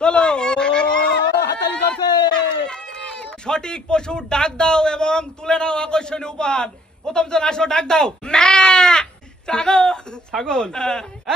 তোলো হাতালি ধরছে। সঠিক পশুর ডাক দাও এবং তুলে নাও আকর্ষণীয় উপহার। প্রথম জন আসো, ডাক দাও। ছাগল। ছাগল,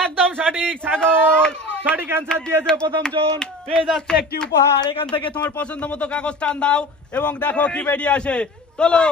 একদম সঠিক, ছাগল। সঠিক অ্যান্সার দিয়েছে প্রথম জন, পেয়ে যাচ্ছে একটি উপহার। এখান থেকে তোমার পছন্দ মতো কাগজ টান দাও এবং দেখো কি বেরিয়ে আসে। তোলো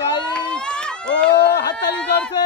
গাইস, হাততালি ধরছে।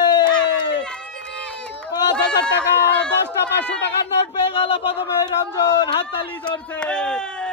5000 টাকা, 10টা 500 টাকার নোট পেয়ে গেল প্রথমে রঞ্জন। হাততালি ধরছে,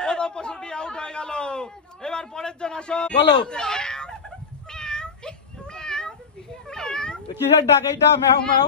প্রথম পশুটি আউট হয়ে গেল। এবার পরের জন আসো, বলো কিসের ডাক এইটা? ম্যাও ম্যাও,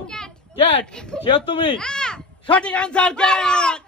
ক্যাট। কেউ তুমি? সঠিক অ্যান্সার, ক্যাট।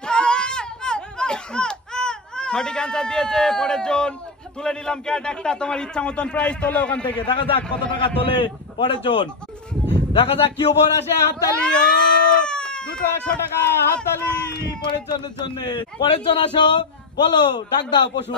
সঠিক অ্যান্সার দিয়েছে পরের জন, তুলে নিলাম ক্যাট একটা। তোমার ইচ্ছা মতন প্রাইস তোলে ওখান থেকে, দেখা যাক কত টাকা তোলে পরের জন। দেখা যাক কি উপর আসে। হাততালি, দুটো 100 টাকা। হাততালি পরের জনের জন্য। পরের জন আসো, বলো ডাক দাও পশু।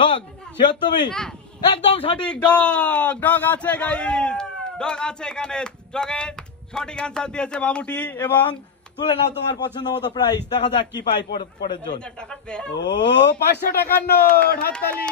ডগ। শিওর তুমি? একদম সঠিক, ডগ। ডগ আছে গাইস, ডগ আছে এখানে। ডগের সঠিক অ্যান্সার দিয়েছে বাবুটি এবং তুলে নাও তোমার পছন্দ মতো প্রাইস। দেখা যাক কি পাই পরের জন। 500 টাকার নোট। হাততালি।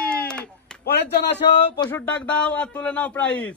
পরের জন আসো, পশুর ডাক দাও আর তুলে নাও প্রাইস।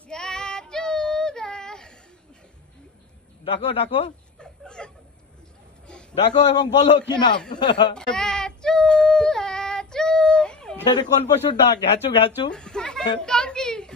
ডাকো ডাকো ডাকো এবং বলো কি নাম। কোন পশুর ডাক? ঘ্যাচু ঘ্যাচু।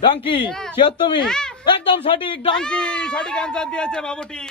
ডঙ্কি। শিওর তুমি? একদম সঠিক, ডঙ্কি। সঠিক অ্যান্সার দিয়েছে বাবুটি,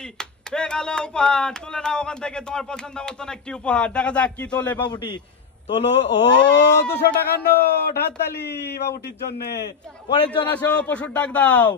পেয়ে গেল উপহার। তুলে নাও ওখান থেকে তোমার পছন্দ মতন একটি উপহার। দেখা যাক কি তোলে বাবুটি। তোলো 200 টাকার নোট। হাততালি বাবুটির জন্য। পরের জন আসো, পশুর ডাক দাও।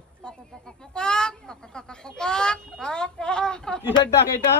কিসের ডাক এটা?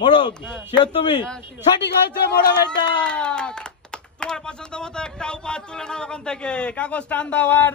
মোরগ। শিওর তুমি? সঠিক হয়েছে, মোরগের ডাক। তোমার পছন্দ মতো একটা উপহার তুলে নাও ওখান থেকে। কাগজ টান দাও আর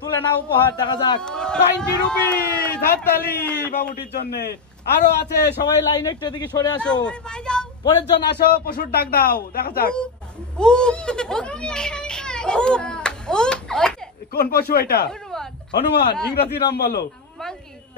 তুলে নাও উপহার। দেখা যাক 20 রুপিস। হাততালি বাবুটির জন্য। আরো আছে, সবাই লাইন একটু দিকে সরে আসো। পরের জন আসো, পশুর ডাক দাও। দেখা যাক কোন পশু এটা? হনুমান। ইংরেজি নাম বলো।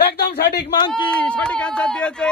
একদম সঠিক, মাংকি। সঠিক অ্যান্সার দিয়েছে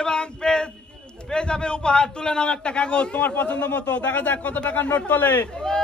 এবং পেয়ে যাবে উপহার। তুলে নাও একটা কাগজ তোমার পছন্দ মতো। দেখা যাক কত টাকার নোট তোলে।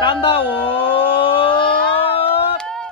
টান দাও।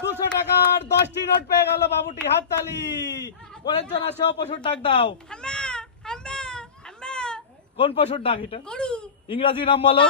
200 টাকার 10টি নোট পেয়ে গেল বাবুটি। হাততালি। পরের জন আসো, পশুর ডাক দাও। কোন পশুর ডাক এটা? ইংরেজি নাম বলো।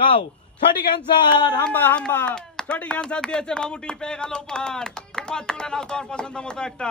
কাউ। সঠিক অ্যান্সার, হাম্বা হাম্বা। সঠিক অ্যান্সার দিয়েছে বাবুটি, পেয়ে গেল উপহার। উপহার তুলে নাও তোমার পছন্দ মতো একটা।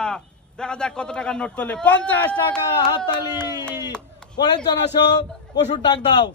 দেখা যাক কত টাকার নোট তোলে। 50 টাকা। হাততালি। পরের জন আসো, পশুর ডাক দাও।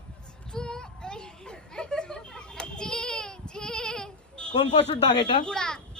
কোন পশুর ডাক এটা?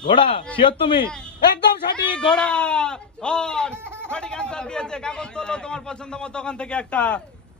ঘোড়া। শিওর তুমি? একদম সঠিক, ঘোড়া। সঠিক অ্যান্সার দিয়েছে। কাগজ তোলো তোমার পছন্দ মতো ওখান থেকে একটা।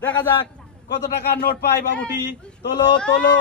দেখা যাক কত টাকার নোট পাই বাবুটি। তোলো তোলো।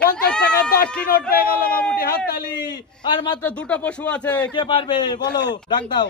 50 টাকার 10টি নোট পেয়ে গেল বাবুটি। হাততালি। আর মাত্র দুটো পশু আছে, কে পারবে বলো? ডাক দাও।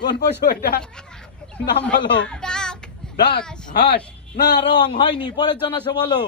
কোন পশু এটা? নাম বলো। ডাক। হাঁস। না, রং হয়নি। পরের জন আসো, বলো।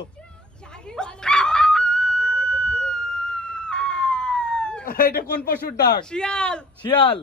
এটা কোন পশুর ডাক? শিয়াল। শিয়াল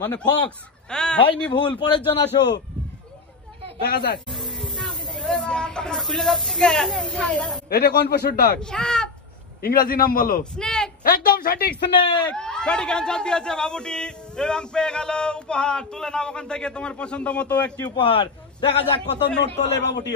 মানে ফক্স। হয়নি, ভুল। পরের জন আসো, দেখা যাক। এটা কোন পশুর ডাক? ইংরেজি নাম বলো। একদম সঠিক, স্নেক। সঠিক অ্যান্সার দিয়েছে বাবুটি এবং পেয়ে গেল উপহার। তুলে নাও ওখান থেকে তোমার পছন্দ মতো একটি উপহার। দেখা যাক কত নোট তোলে বাবুটি।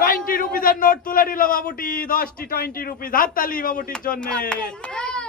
20 রুপিসের নোট তুলে নিল বাবুটি। 10টি 20 রুপিস। হাততালি বাবুটির জন্য।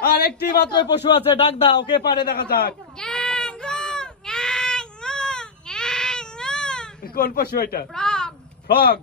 আর একটি মাত্র পশু আছে, ডাক দাও। কে পারে দেখা যাক। কোন পশু এটা? ফ্রগ।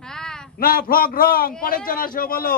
না, ফ্রগ রং। পরের জন আসো, বলো।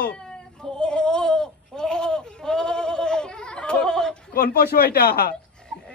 কোন পশু এটা?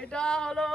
এটা হলো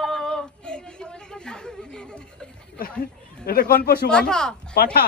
এটা কোন পশু বলো? পাঠা।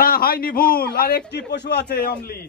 না, হয়নি, ভুল। আর একটি পশু আছে অনলি।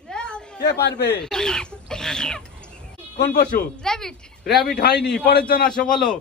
কে পারবে? কোন পশু? র‍্যাবিট। র‍্যাবিট হয়নি। পরের জন আসো, বলো।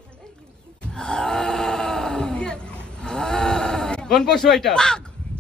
কোন পশু এটা?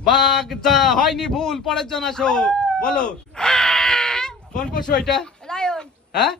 বাঘ। যা, হয়নি, ভুল। পরের জন আসো, বলো। কোন পশু এটা? লায়ন। হ্যাঁ